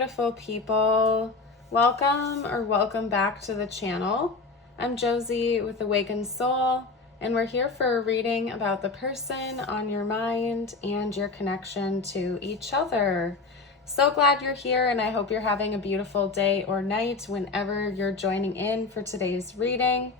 beautiful people. Welcome back to the channel. I'm Josie with Awakened Soul, and we're here for a reading about the person on your mind and your connection to each other. So glad you're here, and I hope you're having a beautiful day or night whenever you're joining in for today's reading.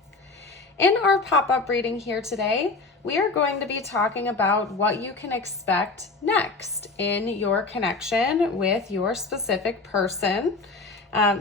In our pop-up reading here today, we are going to be talking about what you can expect next in your connection with your specific person.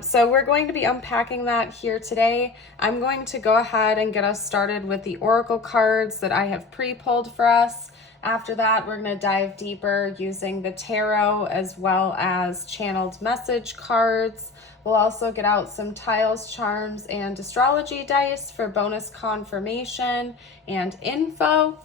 So we're going to be unpacking that here today. I'm going to go ahead and get us started with the oracle cards that I have pre-pulled for us. After that, we're going to dive deeper using the tarot as well as channeled message cards. We'll also get out some tiles, charms, and astrology dice for bonus confirmation and info.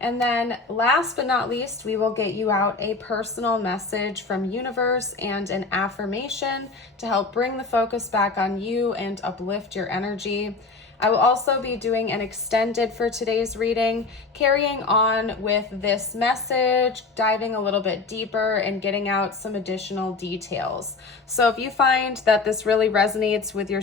And then last but not least, we will get you out a personal message from universe and an affirmation to help bring the focus back on you and uplift your energy. I will also be doing an extended for today's reading, carrying on with this message, diving a little bit deeper and getting out some additional details. So if you find that this really resonates with your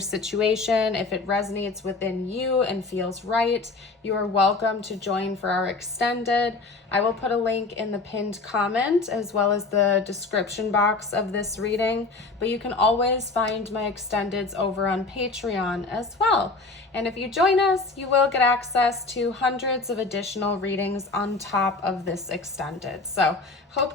situation, if it resonates within you and feels right, you are welcome to join for our extended. I will put a link in the pinned comment as well as the description box of this reading, but you can always find my extendeds over on Patreon as well. And if you join us, you will get access to hundreds of additional readings on top of this extended. So hope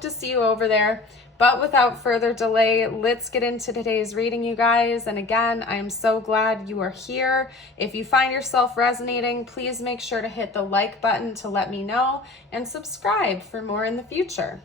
to see you over there. But without further delay, let's get into today's reading, you guys. And again, I am so glad you are here. If you find yourself resonating, please make sure to hit the like button to let me know and subscribe for more in the future.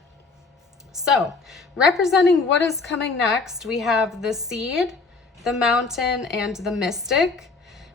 So, representing what is coming next, we have the Seed, the Mountain, and the Mystic.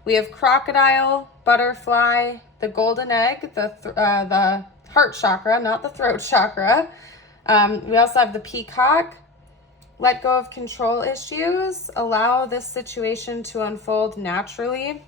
We have Crocodile, Butterfly, the Golden Egg, the heart chakra, not the throat chakra. We also have the Peacock. Let go of control issues. Allow this situation to unfold naturally.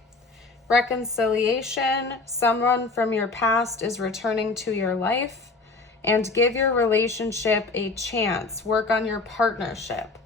Reconciliation. Someone from your past is returning to your life. And give your relationship a chance. Work on your partnership.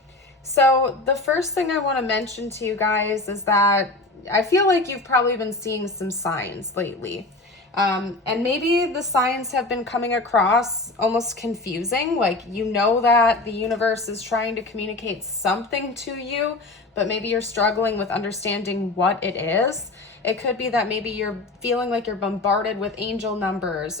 So the first thing I want to mention to you guys is that I feel like you've probably been seeing some signs lately. And maybe the signs have been coming across almost confusing, like you know that the universe is trying to communicate something to you, but maybe you're struggling with understanding what it is. It could be that maybe you're feeling like you're bombarded with angel numbers,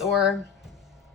or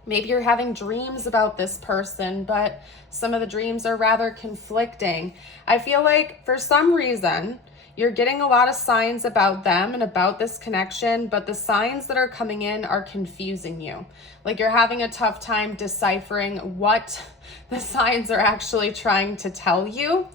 maybe you're having dreams about this person, but some of the dreams are rather conflicting. I feel like for some reason, you're getting a lot of signs about them and about this connection, but the signs that are coming in are confusing you. Like you're having a tough time deciphering what the signs are actually trying to tell you.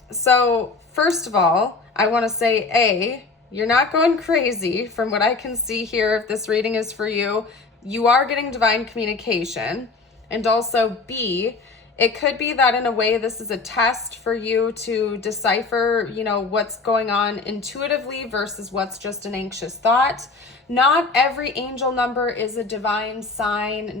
So first of all, I want to say, you're not going crazy from what I can see here. If this reading is for you, you are getting divine communication. And also B, it could be that in a way this is a test for you to decipher, what's going on intuitively versus what's just an anxious thought. Not every angel number is a divine sign.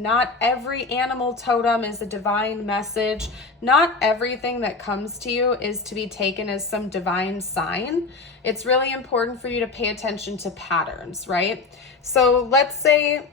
Not every animal totem is a divine message. Not everything that comes to you is to be taken as some divine sign. It's really important for you to pay attention to patterns, right? So let's say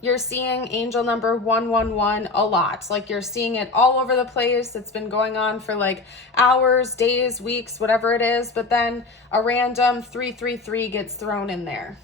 you're seeing angel number 111 a lot. Like you're seeing it all over the place. It's been going on for like hours, days, weeks, whatever it is. But then a random 333 gets thrown in there.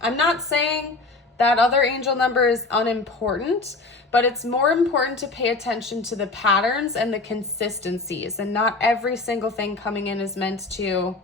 I'm not saying that other angel number is unimportant, but it's more important to pay attention to the patterns and the consistencies. And not every single thing coming in is meant to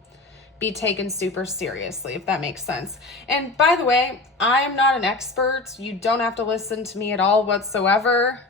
be taken super seriously, if that makes sense. And by the way, I am not an expert. You don't have to listen to me at all whatsoever.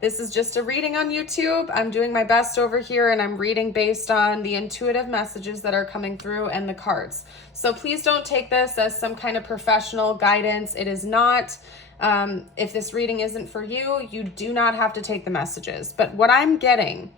This is just a reading on YouTube. I'm doing my best over here, and I'm reading based on the intuitive messages that are coming through and the cards. So please don't take this as some kind of professional guidance. It is not. If this reading isn't for you, you do not have to take the messages. But what I'm getting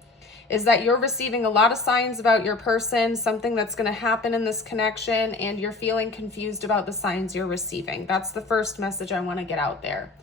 is that you're receiving a lot of signs about your person, something that's going to happen in this connection, and you're feeling confused about the signs you're receiving. That's the first message I want to get out there.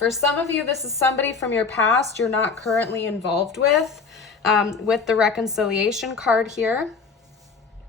For some of you, this is somebody from your past you're not currently involved with the reconciliation card here.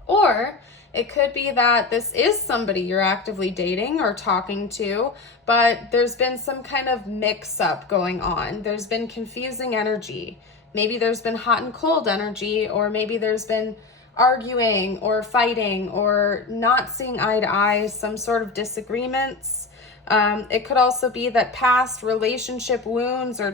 Or it could be that this is somebody you're actively dating or talking to, but there's been some kind of mix-up going on. There's been confusing energy. Maybe there's been hot and cold energy, or maybe there's been arguing or fighting or not seeing eye to eye, some sort of disagreements. It could also be that past relationship wounds or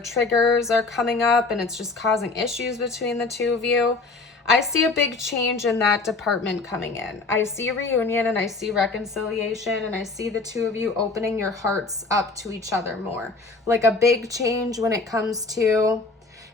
triggers are coming up and it's just causing issues between the two of you. I see a big change in that department coming in. I see a reunion and I see reconciliation, and I see the two of you opening your hearts up to each other more. Like a big change when it comes to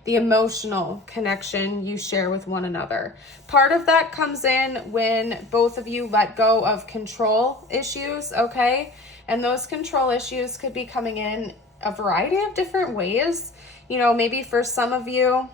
the emotional connection you share with one another. Part of that comes in when both of you let go of control issues, okay? And those control issues could be coming in a variety of different ways. You know, maybe for some of you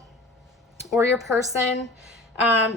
or your person,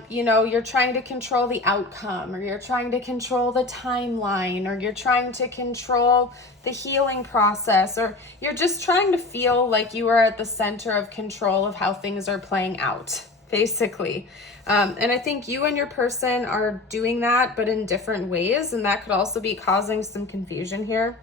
you know, you're trying to control the outcome, or you're trying to control the timeline, or you're trying to control the healing process, or you're just trying to feel like you are at the center of control of how things are playing out, basically. And I think you and your person are doing that, but in different ways, and that could also be causing some confusion here.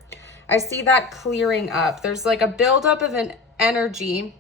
I see that clearing up. There's like a buildup of an energy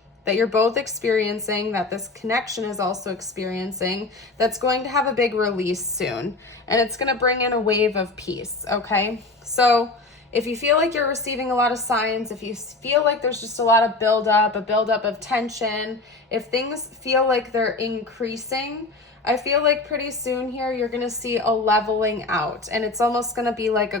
that you're both experiencing, that this connection is also experiencing, that's going to have a big release soon. And it's going to bring in a wave of peace, okay? So if you feel like you're receiving a lot of signs, if you feel like there's just a lot of buildup, a buildup of tension, if things feel like they're increasing, I feel like pretty soon here you're going to see a leveling out. And it's almost going to be like a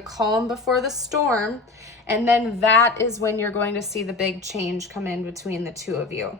calm before the storm. And then that is when you're going to see the big change come in between the two of you.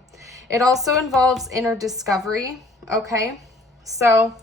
It also involves inner discovery, okay? So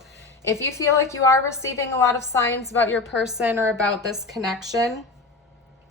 if you feel like you are receiving a lot of signs about your person or about this connection,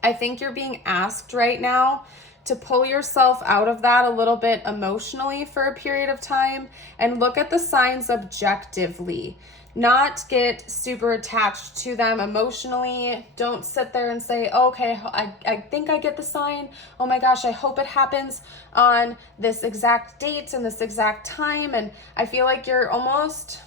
I think you're being asked right now to pull yourself out of that a little bit emotionally for a period of time and look at the signs objectively. Not get super attached to them emotionally. Don't sit there and say, oh, okay, I think I get the sign. Oh my gosh, I hope it happens on this exact date and this exact time. And I feel like you're almost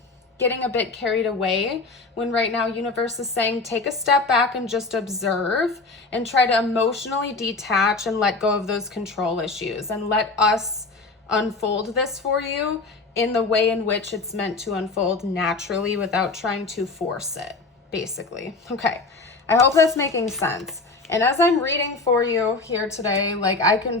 getting a bit carried away when right now universe is saying take a step back and just observe and try to emotionally detach and let go of those control issues and let us unfold this for you in the way in which it's meant to unfold naturally without trying to force it, basically. Okay, I hope that's making sense. And as I'm reading for you here today, like I can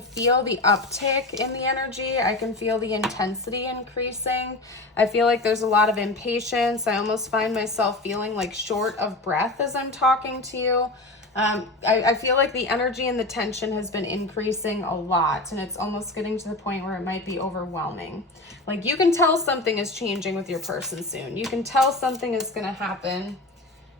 feel the uptick in the energy. I can feel the intensity increasing. I feel like there's a lot of impatience. I almost find myself feeling like short of breath as I'm talking to you. I feel like the energy and the tension has been increasing a lot, and it's almost getting to the point where it might be overwhelming. Like you can tell something is changing with your person soon. You can tell something is going to happen,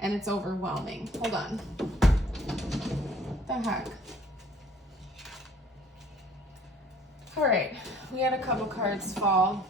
and it's overwhelming. Hold on. What the heck? All right, we had a couple cards fall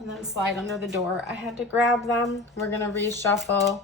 and then slide under the door. I had to grab them. We're going to reshuffle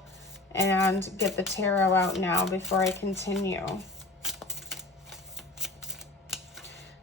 and get the tarot out now before I continue.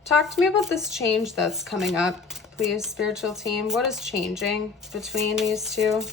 Talk to me about this change that's coming up, please, spiritual team. What is changing between these two?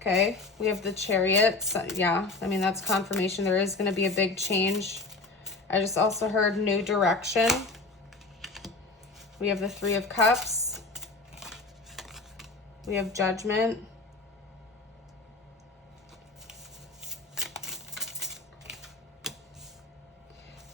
Okay, we have the Chariot. So, yeah, I mean, that's confirmation. There is going to be a big change. I just also heard new direction. We have the Three of Cups. We have Judgment.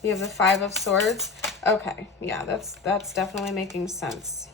We have the Five of Swords. Okay, yeah, that's definitely making sense.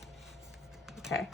Okay,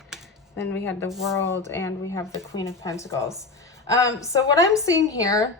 then we had the World and we have the Queen of Pentacles. So what I'm seeing here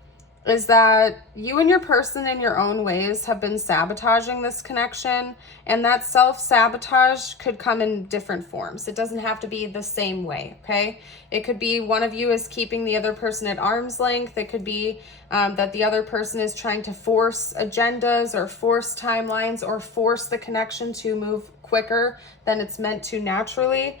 is that you and your person in your own ways have been sabotaging this connection, and that self-sabotage could come in different forms. It doesn't have to be the same way, okay? It could be one of you is keeping the other person at arm's length. It could be that the other person is trying to force agendas or force timelines or force the connection to move quicker than it's meant to naturally.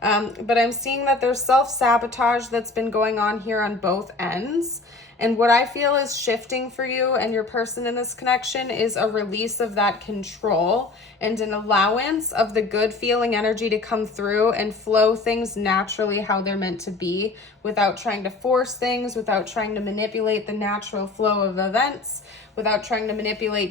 But I'm seeing that there's self-sabotage that's been going on here on both ends. And what I feel is shifting for you and your person in this connection is a release of that control and an allowance of the good feeling energy to come through and flow things naturally how they're meant to be, without trying to force things, without trying to manipulate the natural flow of events, without trying to manipulate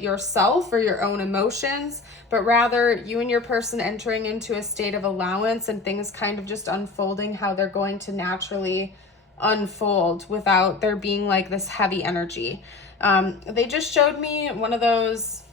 yourself or your own emotions, but rather you and your person entering into a state of allowance and things kind of just unfolding how they're going to naturally unfold without there being like this heavy energy. They just showed me one of those,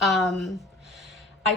I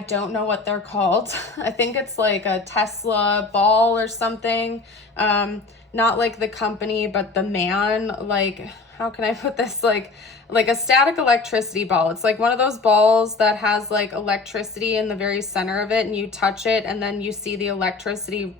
don't know what they're called. I think it's like a Tesla ball or something. Not like the company, but the man, like, how can I put this? Like a static electricity ball. It's like one of those balls that has like electricity in the very center of it, and you touch it and then you see the electricity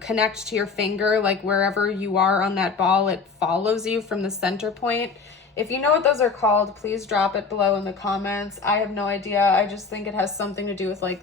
connect to your finger, like wherever you are on that ball, it follows you from the center point. If you know what those are called, please drop it below in the comments. I have no idea. I just think it has something to do with like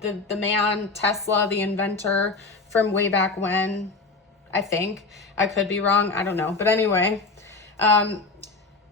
the man, Tesla, the inventor from way back when, I think. I could be wrong. I don't know. But anyway,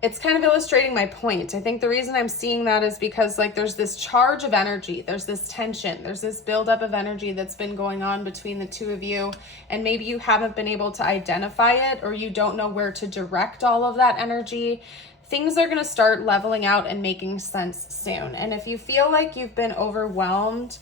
it's kind of illustrating my point. I think the reason I'm seeing that is because like there's this charge of energy, there's this tension, there's this buildup of energy that's been going on between the two of you, and maybe you haven't been able to identify it, or you don't know where to direct all of that energy. Things are going to start leveling out and making sense soon. And if you feel like you've been overwhelmed,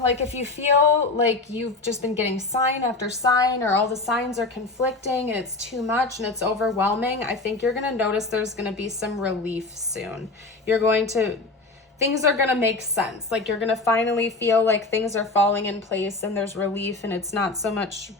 like if you feel like you've just been getting sign after sign, or all the signs are conflicting and it's too much and it's overwhelming, I think you're going to notice there's going to be some relief soon. Things are going to make sense. Like you're going to finally feel like things are falling in place and there's relief, and there's not so much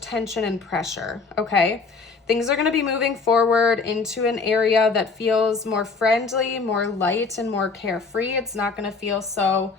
tension and pressure. Okay. Things are going to be moving forward into an area that feels more friendly, more light, and more carefree. It's not going to feel so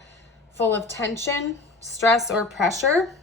full of tension, stress, or pressure.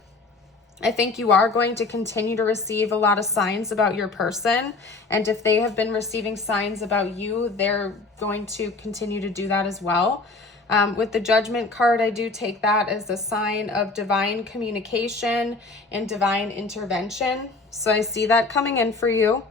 I think you are going to continue to receive a lot of signs about your person. And if they have been receiving signs about you, they're going to continue to do that as well. With the Judgment card, I do take that as a sign of divine communication and divine intervention. So I see that coming in for you.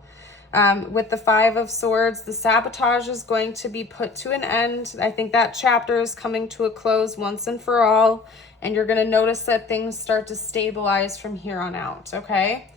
With the Five of Swords, the sabotage is going to be put to an end. I think that chapter is coming to a close once and for all. And you're going to notice that things start to stabilize from here on out, okay?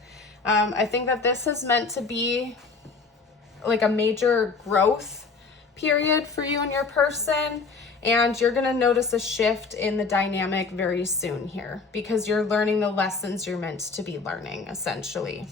I think that this is meant to be like a major growth period for you and your person. And you're going to notice a shift in the dynamic very soon here, because you're learning the lessons you're meant to be learning, essentially.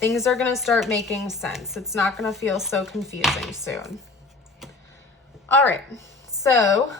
Things are going to start making sense. It's not going to feel so confusing soon. All right. So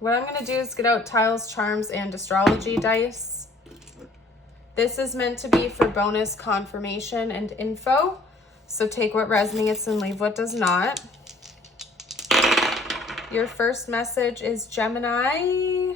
what I'm going to do is get out tiles, charms, and astrology dice. This is meant to be for bonus confirmation and info. So take what resonates and leave what does not. Your first message is Gemini,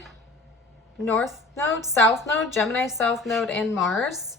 North Node, South Node, Gemini, South Node, and Mars.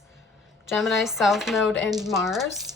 Gemini, South Node, and Mars.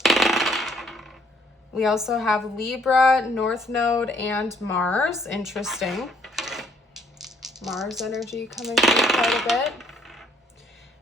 We also have Libra, North Node, and Mars. Interesting. Mars energy coming through quite a bit.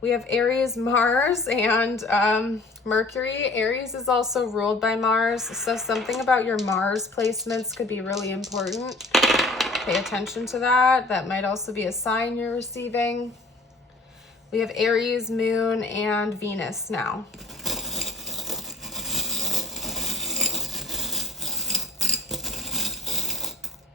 We have Aries, Mars, and Mercury. Aries is also ruled by Mars, so something about your Mars placements could be really important. Pay attention to that. That might also be a sign you're receiving. We have Aries, Moon, and Venus now.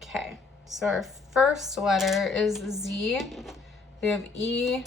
Okay, so our first letter is Z. We have E,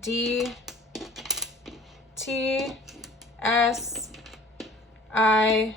D, T, S, I,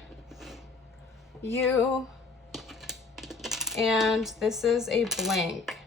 U, and this is a blank.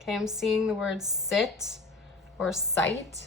Okay, I'm seeing the word sit or sight.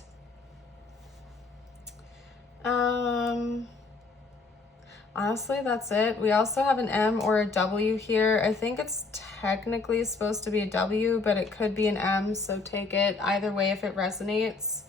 Honestly, that's it. We also have an M or a W here. I think it's technically supposed to be a W, but it could be an M, so take it either way if it resonates.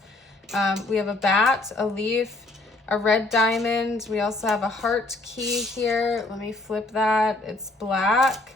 We have a bat, a leaf, a red diamond. We also have a heart key here. Let me flip that. It's black.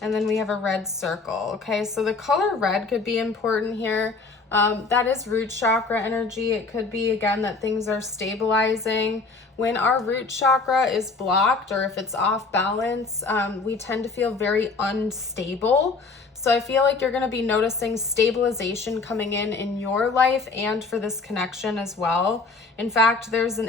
And then we have a red circle. Okay, so the color red could be important here. That is root chakra energy. It could be, again, that things are stabilizing. When our root chakra is blocked or if it's off balance, we tend to feel very unstable. So I feel like you're going to be noticing stabilization coming in your life and for this connection as well. In fact, there's an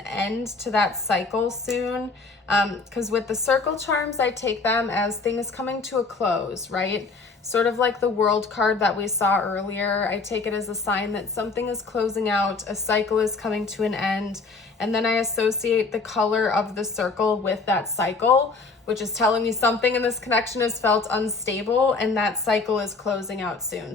end to that cycle soon, because with the circle charms, I take them as things coming to a close, right? Sort of like the World card that we saw earlier. I take it as a sign that something is closing out, a cycle is coming to an end, and then I associate the color of the circle with that cycle, which is telling me something in this connection has felt unstable and that cycle is closing out soon.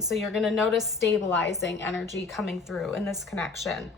So you're going to notice stabilizing energy coming through in this connection.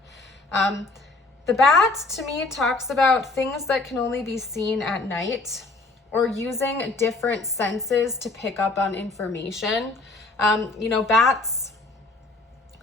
The bat, to me, talks about things that can only be seen at night or using different senses to pick up on information. Bats,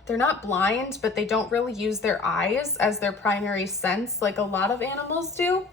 they're not blind, but they don't really use their eyes as their primary sense like a lot of animals do.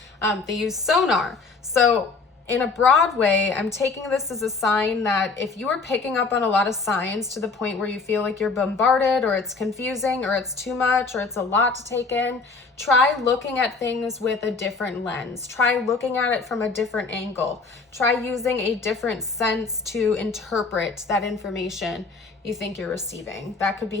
They use sonar. So in a broad way, I'm taking this as a sign that if you are picking up on a lot of signs to the point where you feel like you're bombarded or it's confusing or it's too much or it's a lot to take in, try looking at things with a different lens. Try looking at it from a different angle. Try using a different sense to interpret that information you think you're receiving. That could be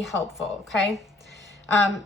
helpful, okay?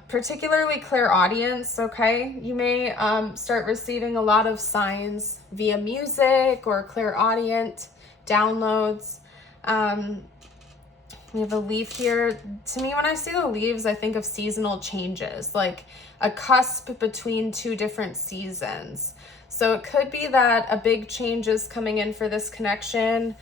Particularly clairaudience, okay? You may start receiving a lot of signs via music or clairaudient downloads. We have a leaf here. To me, when I see the leaves, I think of seasonal changes, like a cusp between two different seasons. So it could be that a big change is coming in for this connection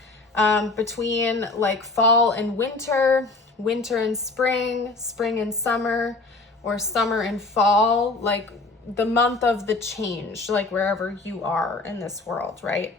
between like fall and winter, winter and spring, spring and summer, or summer and fall, like the month of the change, like wherever you are in this world, right?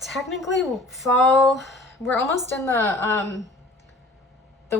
Technically fall, we're almost in the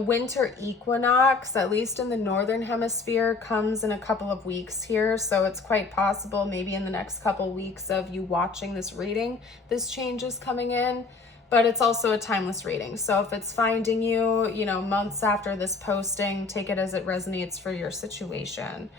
winter equinox, at least in the northern hemisphere, comes in a couple of weeks here. So it's quite possible maybe in the next couple weeks of you watching this reading, this change is coming in. But it's also a timeless reading. So if it's finding you, months after this posting, take it as it resonates for your situation.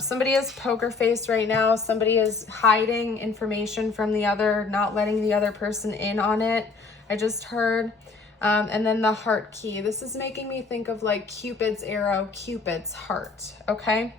Somebody is poker face right now. Somebody is hiding information from the other, not letting the other person in on it. I just heard. And then the heart key. This is making me think of like Cupid's arrow, Cupid's heart. Okay.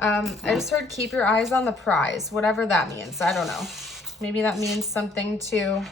I just heard keep your eyes on the prize, whatever that means. I don't know. Maybe that means something to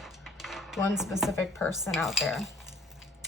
one specific person out there.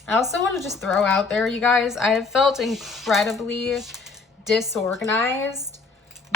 I also want to just throw out there, you guys, I have felt incredibly disorganized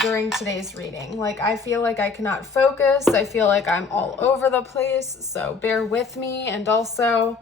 during today's reading. Like, I feel like I cannot focus. I feel like I'm all over the place. So bear with me. And also,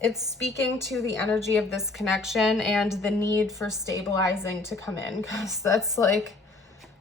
it's speaking to the energy of this connection and the need for stabilizing to come in, because that's like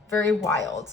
very wild.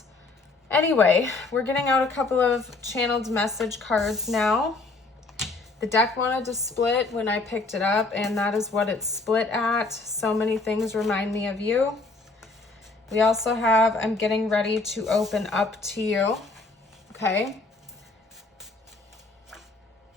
Anyway, we're getting out a couple of channeled message cards now. The deck wanted to split when I picked it up, and that is what it's split at. So many things remind me of you. We also have, I'm getting ready to open up to you. Okay.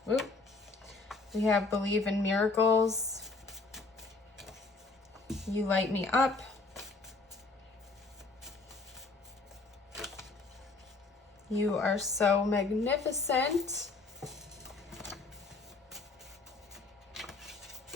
Oop. We have believe in miracles. You light me up. You are so magnificent.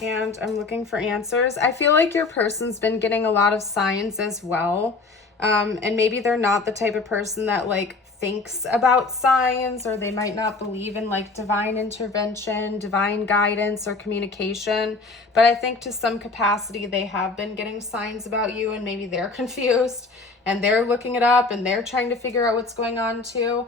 And I'm looking for answers. I feel like your person's been getting a lot of signs as well. And maybe they're not the type of person that like thinks about signs, or they might not believe in like divine intervention, divine guidance, or communication. But I think to some capacity they have been getting signs about you, and maybe they're confused and they're looking it up and they're trying to figure out what's going on too.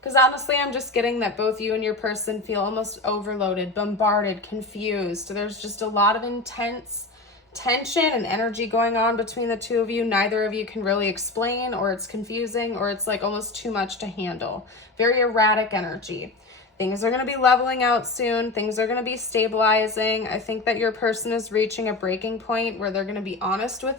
Because honestly, I'm just getting that both you and your person feel almost overloaded, bombarded, confused. There's just a lot of intense tension and energy going on between the two of you. Neither of you can really explain, or it's confusing, or it's like almost too much to handle. Very erratic energy. Things are going to be leveling out soon. Things are going to be stabilizing. I think that your person is reaching a breaking point where they're going to be honest with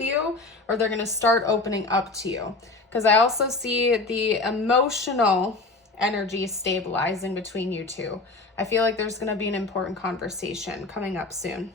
you, or they're going to start opening up to you. Because I also see the emotional energy stabilizing between you two. I feel like there's going to be an important conversation coming up soon,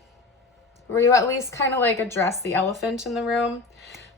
where you at least kind of like address the elephant in the room.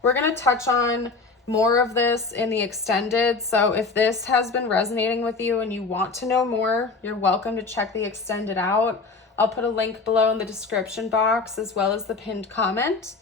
We're going to touch on more of this in the extended. So if this has been resonating with you and you want to know more, you're welcome to check the extended out. I'll put a link below in the description box as well as the pinned comment,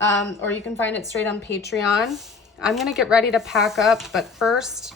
or you can find it straight on Patreon. I'm going to get ready to pack up, but first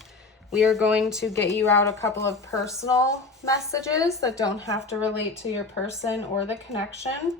we are going to get you out a couple of personal messages that don't have to relate to your person or the connection.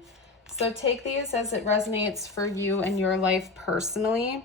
So take these as it resonates for you and your life personally.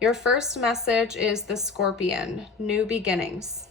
Your first message is the Scorpion, new beginnings.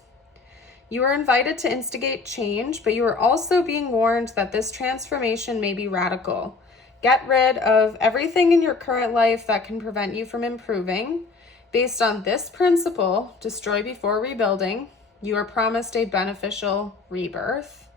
You are invited to instigate change, but you are also being warned that this transformation may be radical. Get rid of everything in your current life that can prevent you from improving. Based on this principle, destroy before rebuilding, you are promised a beneficial rebirth.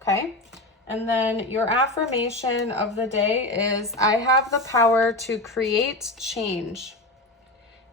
Okay. And then your affirmation of the day is, I have the power to create change.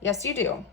Yes, you do.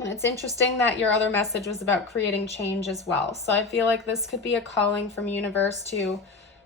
And it's interesting that your other message was about creating change as well. So I feel like this could be a calling from universe to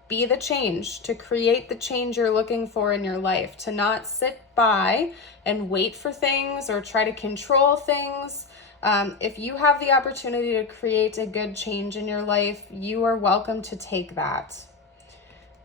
be the change, to create the change you're looking for in your life, to not sit by and wait for things or try to control things. If you have the opportunity to create a good change in your life, you are welcome to take that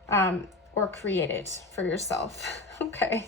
or create it for yourself. Okay.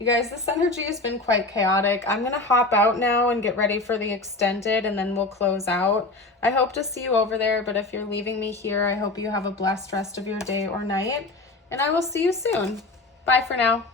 You guys, this energy has been quite chaotic. I'm going to hop out now and get ready for the extended, and then we'll close out. I hope to see you over there, but if you're leaving me here, I hope you have a blessed rest of your day or night, and I will see you soon. Bye for now.